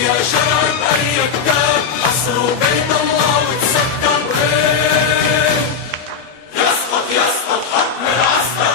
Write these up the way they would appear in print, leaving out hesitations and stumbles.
يا شرع بأي كتاب حصروا بيت الله وتسكر. يسقط يسقط حكم العسكر.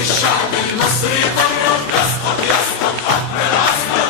الشعب المصري قرر. يسقط يسقط حكم العسكر.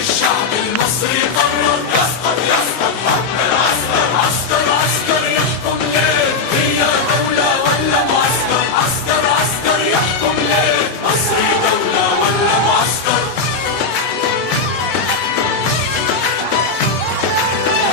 الشعب المصري قرر. يسقط يسقط حكم العسكر. عسكر عسكر يحكم ليه؟ هي دولة ولا معسكر؟ عسكر عسكر يحكم ليه؟ مصري دولة ولا معسكر؟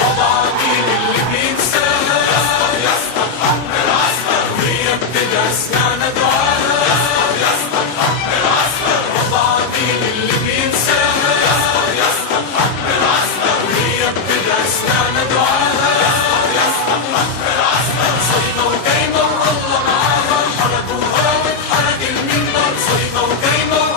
طبعا مين اللي بينساها؟ يسقط يسقط حكم العسكر. وهي بتدعي سمعنا دعاها. يسقط يسقط حكم العسكر. طبعا مين اللي بينساها؟ يسقط يسقط حكم العسكر. وهي بتدعي سمعنا دعاها. يسقط يسقط حكم العسكر. صيمة وقايمة والله معاها. حرقوها واتحرق المنبر. صيمة وقايمة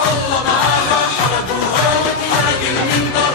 والله معاها. حرقوها واتحرق المنبر.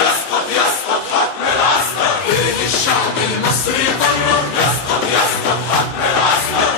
يسقط يسقط حكم العسكر. الشعب المصري قرر. يسقط يسقط حكم العسكر.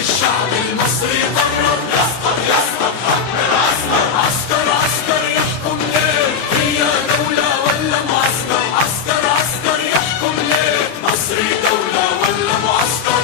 الشعب المصري قرر. يسقط يسقط حكم العسكر. عسكر عسكر يحكم ليه؟ هي دولة ولا معسكر؟ عسكر عسكر يحكم ليه؟ مصري دولة ولا معسكر؟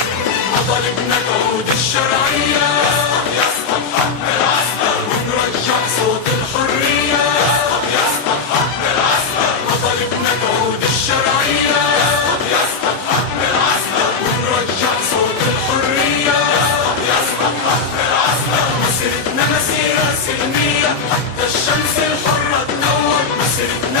مطالبنا تعود الشرعية. يسقط يسقط حكم العسكر. ونرجع صوت الحرية. يسقط يسقط حكم العسكر. مطالبنا تعود الشرعية. يسقط يسقط حكم العسكر. ونرجع صوت الحرية. يسقط يسقط حكم العسكر. مسيرتنا مسيرة سلمية حتى الشمس الحرة تنور. مسيرتنا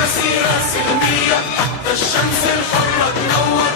مسيرة سلمية حتى الشمس الحرة تنور.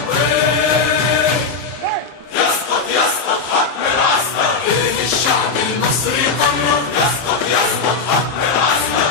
يسقط يسقط حكم العسكر. الشعب المصري قرر. يسقط يسقط حكم العسكر.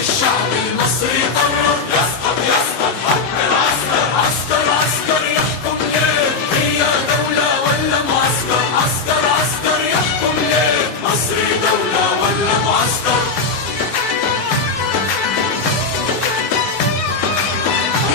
الشعب المصري قرر. يسقط يسقط حكم العسكر. عسكر عسكر يحكم ليه؟ هي دولة ولا معسكر؟ عسكر عسكر يحكم ليه؟ مصري دولة ولا معسكر؟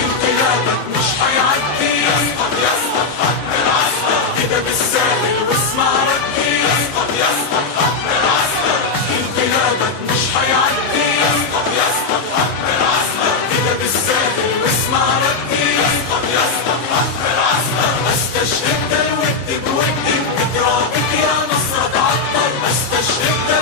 انقلابك مش حيعدي. يسقط يسقط حكم العسكر. كده بالساهل واسمع ردي. يسقط يسقط حكم العسكر. انقلابك مش حيعدي. يسقط يسقط حكم العسكر. كده بالساهل واسمع ردي. يسقط يسقط حكم العسكر. استشهد ده الود بودي. بترابك يا نصر تعطر. استشهد ده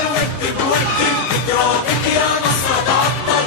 الود بودي. بترابك يا نصر تعطر.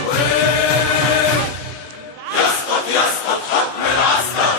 يسقط يسقط حكم العسكر.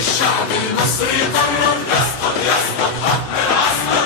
الشعب المصري قرر. يسقط يسقط حكم العسكر.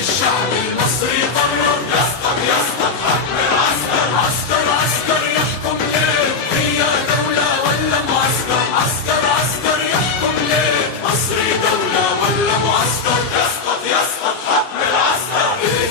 الشعب المصري قرر. يسقط يسقط حكم العسكر. عسكر عسكر يحكم ليه؟ هي دولة ولا معسكر؟ عسكر عسكر يحكم ليه؟ مصري دولة ولا معسكر؟ يسقط يسقط حكم العسكر.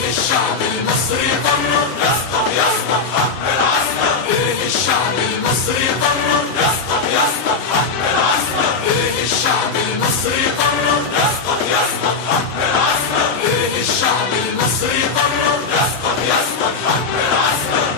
الشعب المصري قرر. يسقط يسقط حكم العسكر. الشعب المصري قرر. يسقط يسقط حكم العسكر. الشعب المصري قرر. يسقط يسقط حكم العسكر. الشعب المصري قرر. يسقط يسقط حكم العسكر.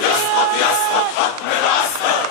يسقط يسقط حكم العسكر.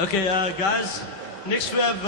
Okay, guys, next we have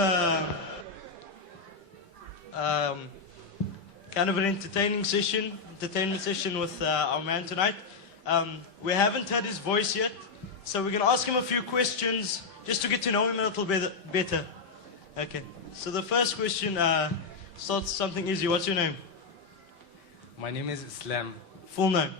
kind of an entertainment session with our man tonight. We haven't heard his voice yet, so we're going to ask him a few questions just to get to know him a little bit better. Okay, so the first question starts something easy. What's your name? My name is Islam. Full name?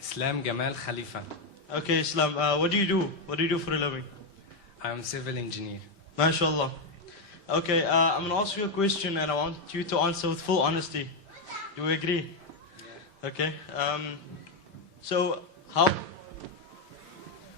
Islam Gamal Khalifa. Okay, Islam, what do you do? What do you do for a living? I'm a civil engineer. MashaAllah. Okay, I'm going to ask you a question and I want you to answer with full honesty. Do we agree? Yeah. Okay. So, how?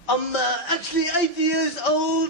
I'm actually 80 years old.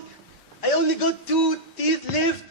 I only got 2 teeth left.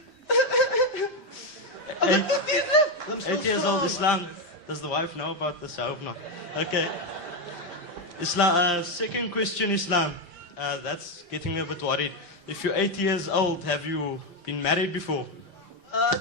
I got 2 teeth left. I'm so 8 years old, Islam. Does the wife know about this? I hope not. Okay. Islam. Second question, Islam. That's getting me a bit worried. If you're 8 years old, have you been married before?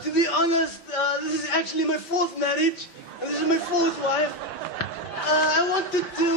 To be honest, this is actually my 4th marriage. And this is my 4th wife. I wanted to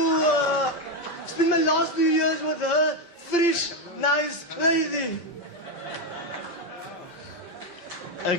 spent my last few years with her. Fresh, nice, lady.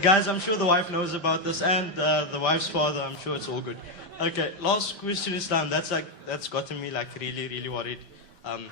Guys, I'm sure the wife knows about this, and the wife's father. I'm sure it's all good. Okay, last question, Islam. That's gotten me like really, really worried. Do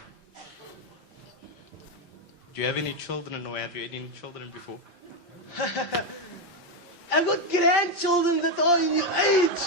you have any children, or have you had any children before? I've got grandchildren that are in your age.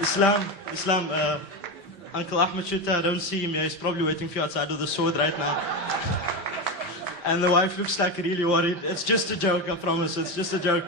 Islam, Uncle Ahmed Shuta, I don't see him here. He's probably waiting for you outside with the sword right now. And the wife looks like really worried. It's just a joke, I promise. It's just a joke.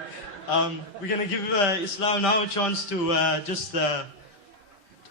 We're going to give Islam now a chance to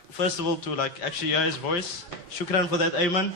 first of all, to like actually hear his voice. Shukran for that, Ayman.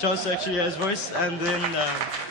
Chance to actually hear his voice. And then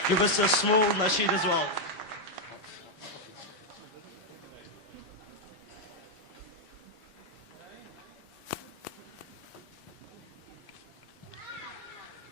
give us a small nasheed as well.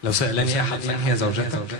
لو سألني أحد من هي زوجتك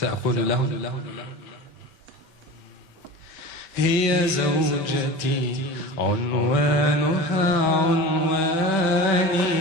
سأقول له هي زوجتي عنوانها عنواني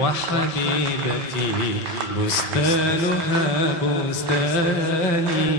وحبيبتي بستانها بستاني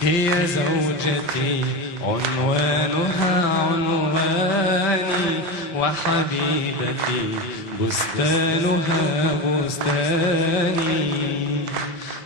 هي زوجتي عنوانها عنواني وحبيبتي بستانها بستاني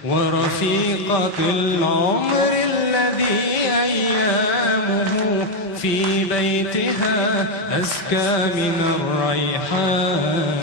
ورفيقة العمر الذي أيامه في بيتها أزكى من الريحان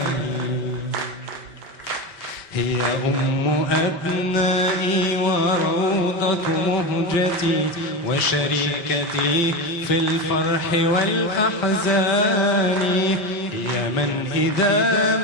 هي أم أبنائي وروضة مهجتي وشريكتي في الفرح والأحزان هي من إذا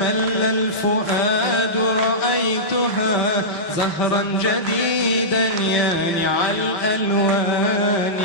مل الفؤاد رأيتها زهرا جديدا يانع الألوان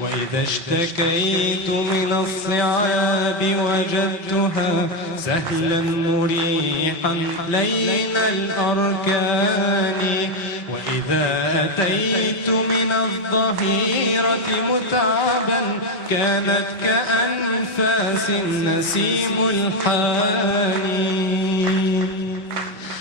وإذا اشتكيت من الصعاب وجدتها سهلا مريحا لين الأركان وإذا أتيت من الظهيرة متعبا كانت كأنفاس النسيم الحاني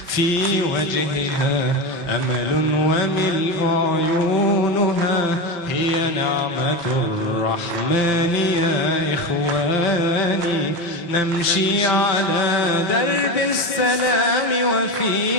في وجهها أمل وملء عيونها هي نعمة الرحمن يا إخواني نمشي على درب السلام وفي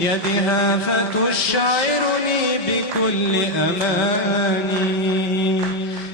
يدها فتشعرني بكل أماني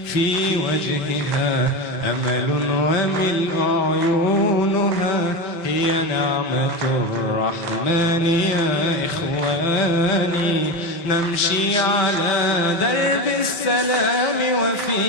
في وجهها أمل وملء عيونها هي نعمة الرحمن يا إخواني نمشي على درب السلام وفي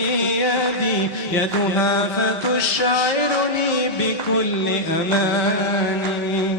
يدها فتشعرني بكل أماني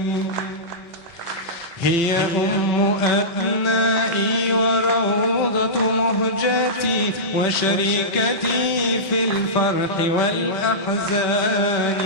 هي أم أبنائي وروضة مهجتي وشريكتي في الفرح والأحزان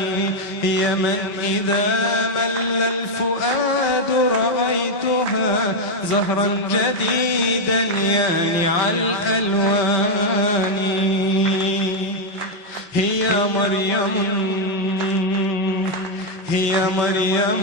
هي من إذا مل الفؤاد رأيتها زهرا جديدا يانع الألوان هي مريم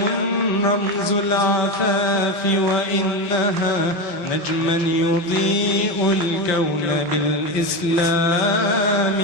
رمز العفاف وإنها نجما يضيء الكون بالإسلام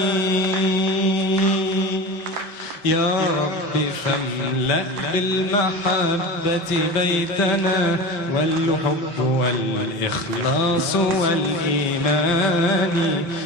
يا رب فاملأ بالمحبة بيتنا والحب والإخلاص والإيمان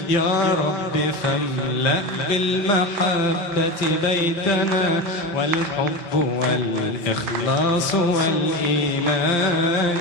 يا رب فاملأ بالمحبة بيتنا والحب والإخلاص والإيمان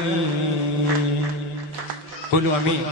قولوا أمين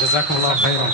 جزاكم الله خيرا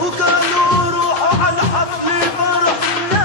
وقالوا روحوا على حفل فرحنا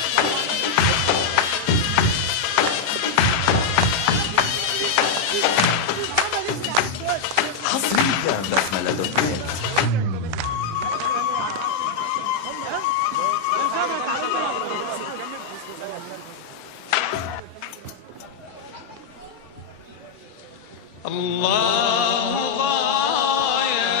الله غاياتنا،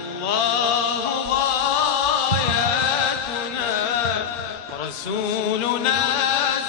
الله غاياتنا، ورسولنا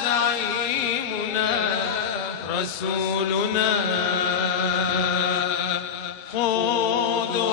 زعيمنا، رسولنا قدواتنا،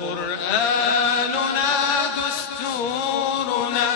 قرآننا دستورنا،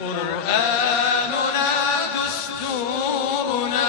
قرآننا دستورنا،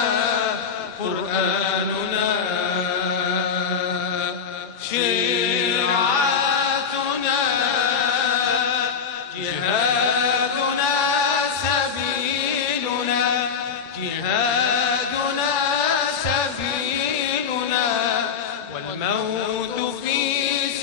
قرآننا شرعتنا، جهادنا سبيلنا، جهادنا سبيلنا، والموت في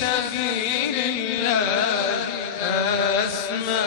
سبيل الله أسمى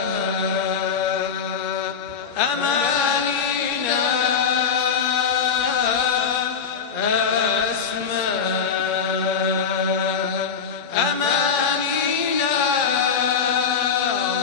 أمانينا، أسمى أمانينا.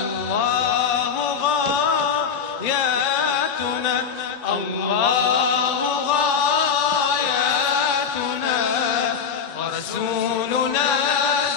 الله غاياتنا، الله غاياتنا، ورسولنا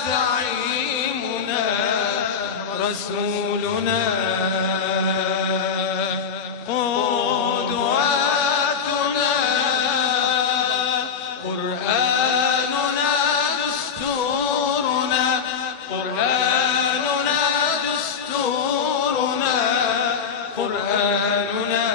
زعيمنا، رسولنا قدواتنا، قرآننا دستورنا، قرآننا دستورنا، قرآننا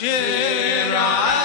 شرعتنا،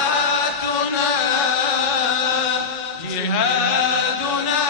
جهادنا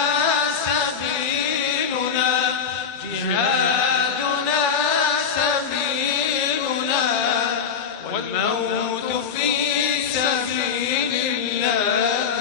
سبيلنا، جهادنا سبيلنا، والموت في سبيل الله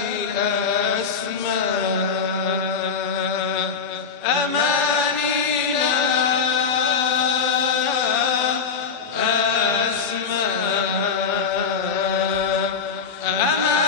أسمى أمانينا، أسمى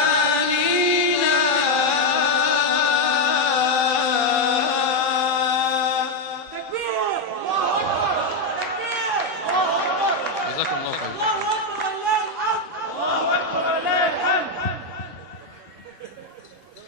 أمانينا. جزاكم الله خير.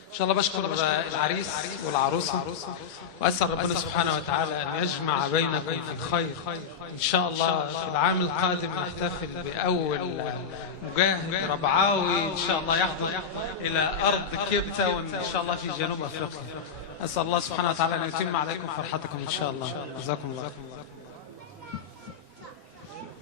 إن شاء الله بشكر العريس والعروسة، وأسأل ربنا سبحانه وتعالى أن يجمع بينكم في الخير. إن شاء الله في العام القادم نحتفل بأول مجاهد ربعاوي إن شاء الله يحضر إلى أرض كيب تاون إن شاء الله في جنوب أفريقيا. أسأل الله سبحانه وتعالى أن يتم عليكم فرحتكم إن شاء الله. جزاكم الله.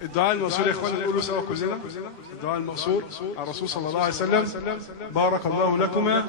الدعاء المأثور يا إخواننا نقوله سوا كلنا. الدعاء المأثور على الرسول صلى الله عليه وسلم: بارك الله لكما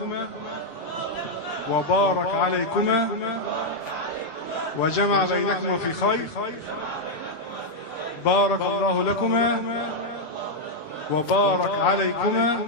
وبارك عليكما وجمع بينكما في خير. بارك الله لكما وبارك عليكما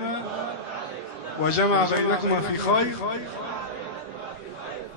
وجمع بينكما في خير.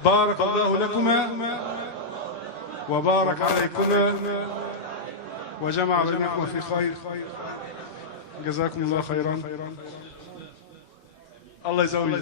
بارك الله لكما وبارك عليكما وجمع بينكم في خير. جزاكم الله خيرا. الله يزوي.